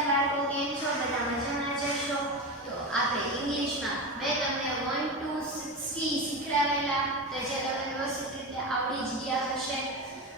નમસ્કાર બાળકો, કેમ છો? બધા મજામાં જ છો? તો આપણે ઇંગ્લિશમાં મેં તમને 1 to 60 શીખવાડેલા, તો જે તમને વ્યવસ્થિત રીતે આવડી જ ગયા હશે.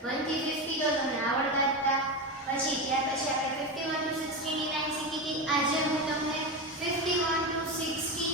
1 થી 50 તો તમને આવડતા જ હતા. પછી ત્યાર પછી આપણે 51 to 60 ની લાઈન શીખી હતી. આજે હું તમને 51 to 60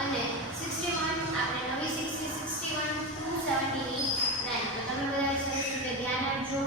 અને 61 આપણે નવી 61 to 70 ની લાઈન. તો તમે બધા સરસ રીતે ધ્યાન આપજો.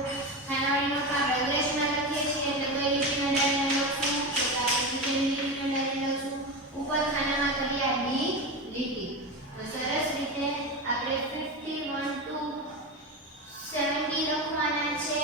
ખાનાવાળીનો કામ અંગ્રેજીમાં લખીએ છીએ એટલે કઈ લીટીમાં ડાયરેક્ટ લખશું તો આપણે નીચેની લીટીમાં ડાયરેક્ટ લખશું. ઉપર ખાનામાં કરીએ આ બી લીટી. તો સરસ રીતે આપણે 51 to 70 લખવાના છે.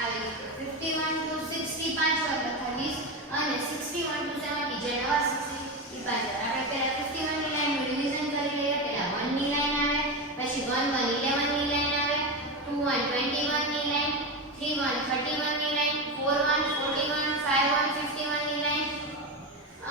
આવી રીતે 51 to 60 પાંચ વાર લખાવીશ અને 61 to 70 જે નવા 60 એ પાંચ વાર. આપણે પહેલા 51 ની લાઈનનું રિવિઝન કરી લઈએ. પહેલા 1 ની લાઈન આવે, પછી 1 1 11 ની લાઈન આવે, 2 1 21 ની લાઈન, 3 1 31 ની લાઈન, 4 1 41, 5 1 51 ની લાઈન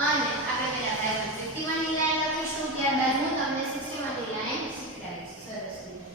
અને આપણે પહેલા 5 1 51 ની લાઈન લખીશું. ત્યારબાદ હું તમને 61 ની લાઈન શીખવાડીશ. સરસ રીતે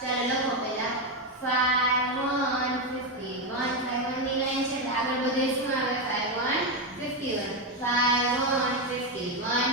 ચાલો લખો. પહેલા 5 1 51, 5 1 ની લાઈન છે એટલે આગળ બધે શું આવે? 5 1 51, 5 1 51,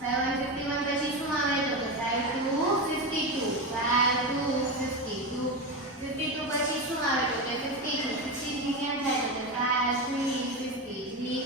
5 1 51 પછી શું આવે? તો કે 5 2 52, 5 2 52, 52 પછી શું આવે? તો કે 53, 53 કેમ થાય? તો કે 5 3 53,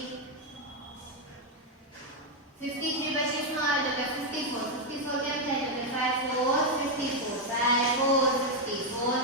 53 પછી શું આવે? તો કે 54, 54 કેમ થાય? તો કે 5 4 54, 5 4 54,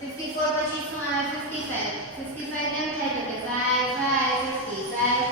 54 પછી શું આવે? 55, 55 કેમ થાય? તો કે 5 5 55,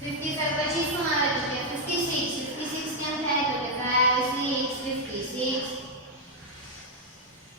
55 પછી શું આવે? તો કે 56, 56 કેમ થાય? તો કે 5 6 56,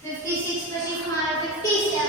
56 પછી શું આવે? 57,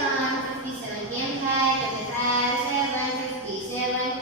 57 કેમ થાય? તો કે 5 7 57,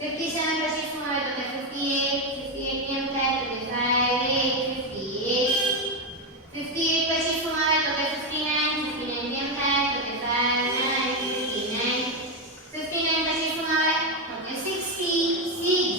57 પછી શું આવે? તો કે 58, 58 કેમ થાય? તો કે 5 8 58, 58 પછી શું આવે? તો કે 59, 59 કેમ થાય? તો કે 5 9 59, 59 પછી શું આવે? તો કે 60, 60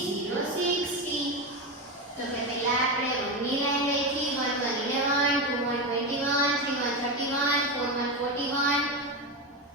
60. તો કે પહેલા આપણે 1 ની લાઈન લખી. 1 1 11, 2 1 21, 3 1 31, 4 1 41,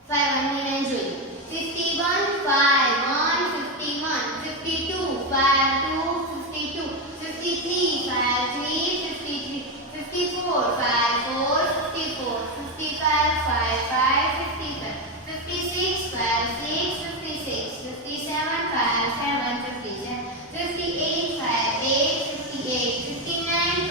5 1 ની લાઈન જોઈ. 51 5 1 51, 52 5 2 52, 53 5 3 53, 54 5 4 54, 55 5 5 55, 56 5 6 56, 57 5 7 57, 58 5 8 58, 59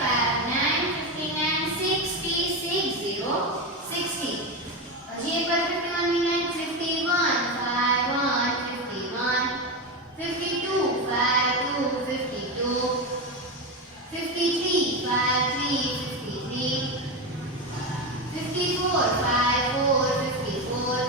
5 9 59, 60 60 60. હજી એક વાર 51 ની લાઈન. 51 5 1 51, 52 5 2 52, 53 5 3 53, 54 5 4 54,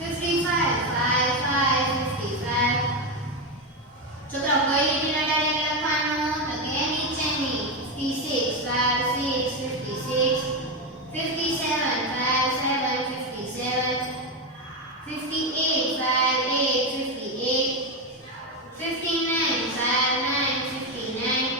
55 5 5 55. છોકરાઓ કઈ લીટીના ડાયરેક્ટ લખવાનું? તો કે નીચેની. 56 5 6 56, 57 5 7 57, 58 5 8 58, 59 5 9 59,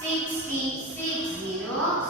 60 60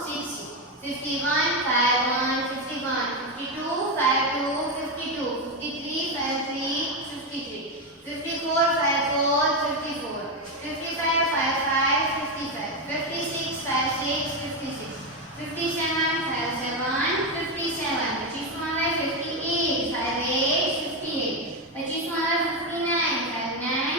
60, 51 5 1 51, 52 5 2 52, 53 5 3 53, 54 5 4 54, 55 5 5 55, 56 5 6 56, 57 5 7 57. પછી શું આવે? 58 5 8 58, પછી શું આવે? 59 5 9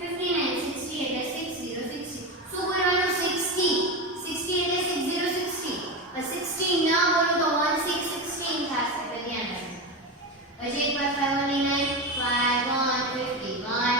59, 60 એટલે 60 60. શું બોલવાનું? 60 60 એટલે 60 60. પણ 60 ન બોલું તો 1 6 16 થશે. તો ધ્યાન રાખજો. હજી એક વાર 5 1 ની લાઈન. 5 1 51,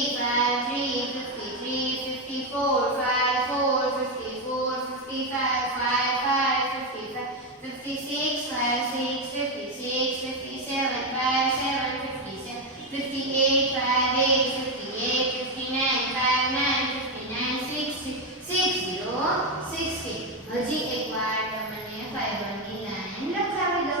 60 હજી એકવાર તમને 51 ની લાઈન લખાવી દો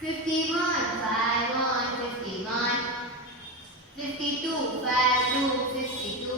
51 51 51 52 52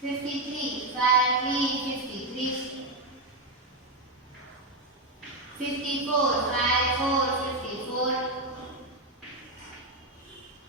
53 54 54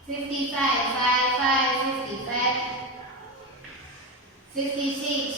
55 56 56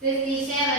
57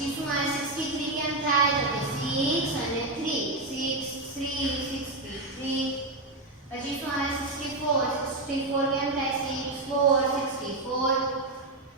પછી શું આવે 63 કેમ થાય તો કે 6 અને 3 6 3 63 પછી શું આવે 64 કેમ થાય 6 4 64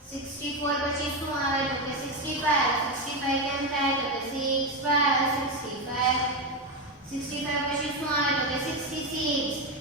64 પછી શું આવે તો કે 65 કેમ થાય તો કે 6 5 65 65 પછી શું આવે તો કે 66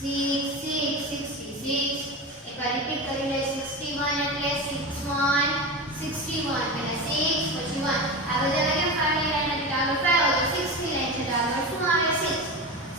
66 એકવાર રિપીટ કરી લે 61 એટલે 61 61 પહેલા 6 પછી 1 આ બધાને કેમ ફાળવી લાઈન એટલે આગળ 5 હોય તો 6 ની લાઈન છે તો આગળ શું આવે 6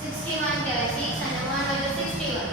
61 કહેવાય 6 અને 1 હોય તો 61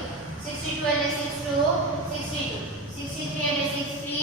62 એટલે 62 63 એટલે 63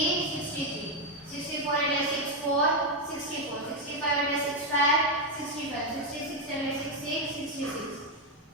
64 એટલે 64 65 એટલે 65 66 એટલે 66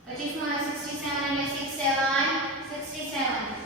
પછી શું આવે 67 એટલે 67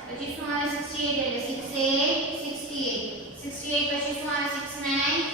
પછી શું આવે 68 એટલે 68 પછી શું આવે 69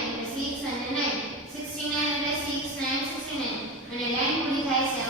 એટલે 6 અને 9 69 એટલે 69 અને લાઈન પૂરી થાય 70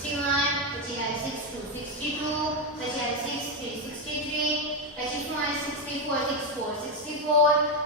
61 પછી આવે 62 પછી આવે 63 પછી શું આવે 64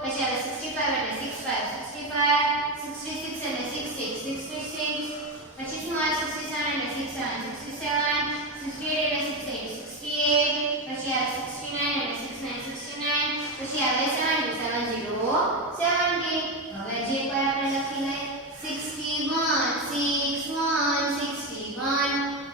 પછી આવે 65 એટલે 65 66 એટલે 66 પછી શું આવે 67 એટલે 67 68 એટલે 68 પછી આવે 69 પછી આવે 70 હવે જે કોઈ આપણે લખી લઈએ 61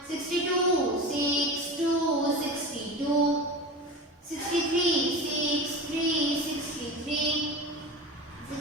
62 63 63 64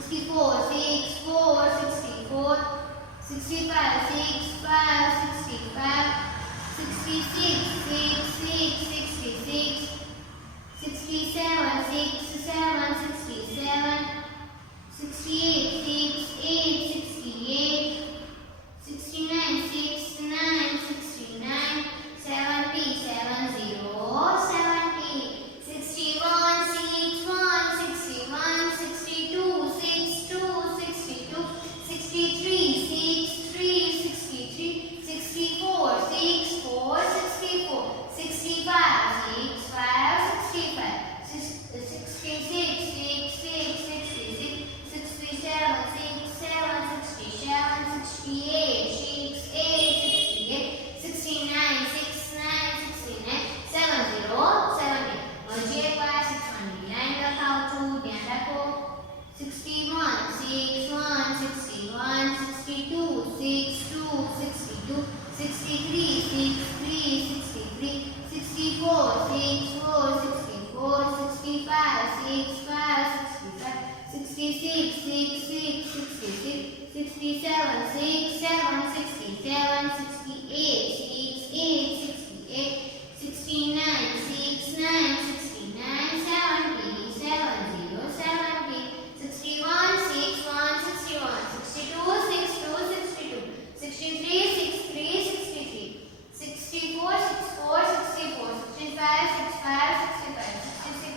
65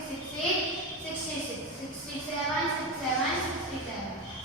66 67 68 69 67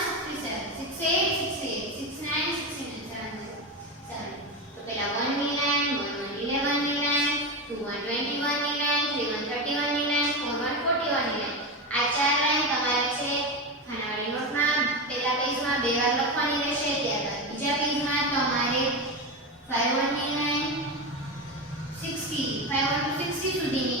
5 1 to 60 સુધીની